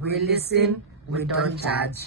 We listen, we don't judge.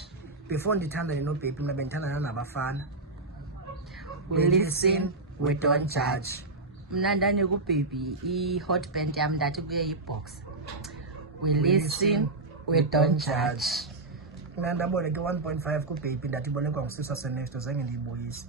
Before ndithanda no baby mna bendithanda nabafana. We listen, we don't judge. Mna ndanika ubaby i-hot band yam ndathi kuye yi-box. We listen, we don't judge. Mna ndaboleka 1.5 kubaby ndathi bolekwa ngusisa senext zange ndiyibuyise.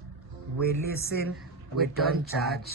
We listen, we don't judge.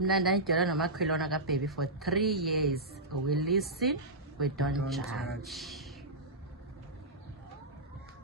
Mna ndayidyala nomakhelwana kababy for 3 years. We listen, we don't judge.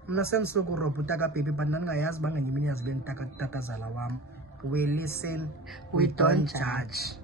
Mna sendisuku robhuta kababy but ndingayazi bangenye imini yazibe tatazala wam. We listen, we don't judge.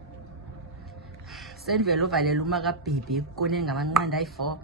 Sendivela uvalela uma kababy kone ngamanqanda ayi-4.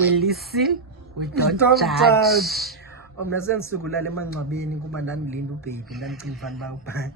We listen, we don't judge. Mna sendisukulala emangcwabeni kuba ndandilinda ubaby ndandicinga fanele uba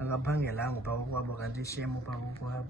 angaphangelanga upha kwabo kanti ishemu upha kwabo.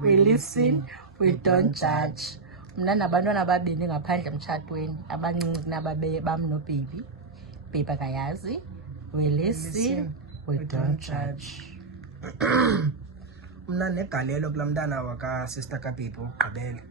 We listen, we don't judge. Mna nabantwana ababini ngaphandle emtshatweni abancinci kunababe bam nobaby. Baby akayazi. We listen, we don't judge. Mna negalelo kulaa mntana wakasister kababy ukugqibela.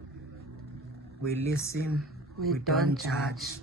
We listen, we don't judge.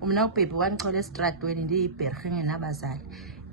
Umna ubaby wandichola esitratweni ndiyibherhinge nabazali.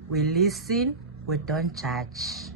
We listen, we don't judge.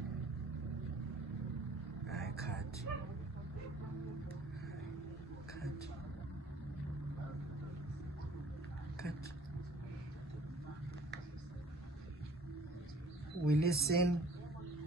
We listen,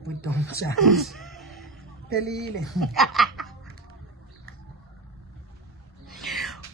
we don't judge. Pelile.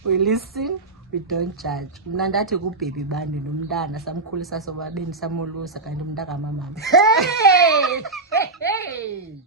We listen, we don't judge. Mna ndathi kubaby bani nomntana samkhulisa sobabini samolusa kanti umntaka mama. Hey!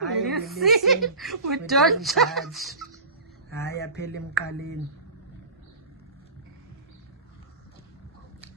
We listen, we don't judge. Hayi aphela emqaleni.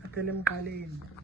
Aphela emqaleni.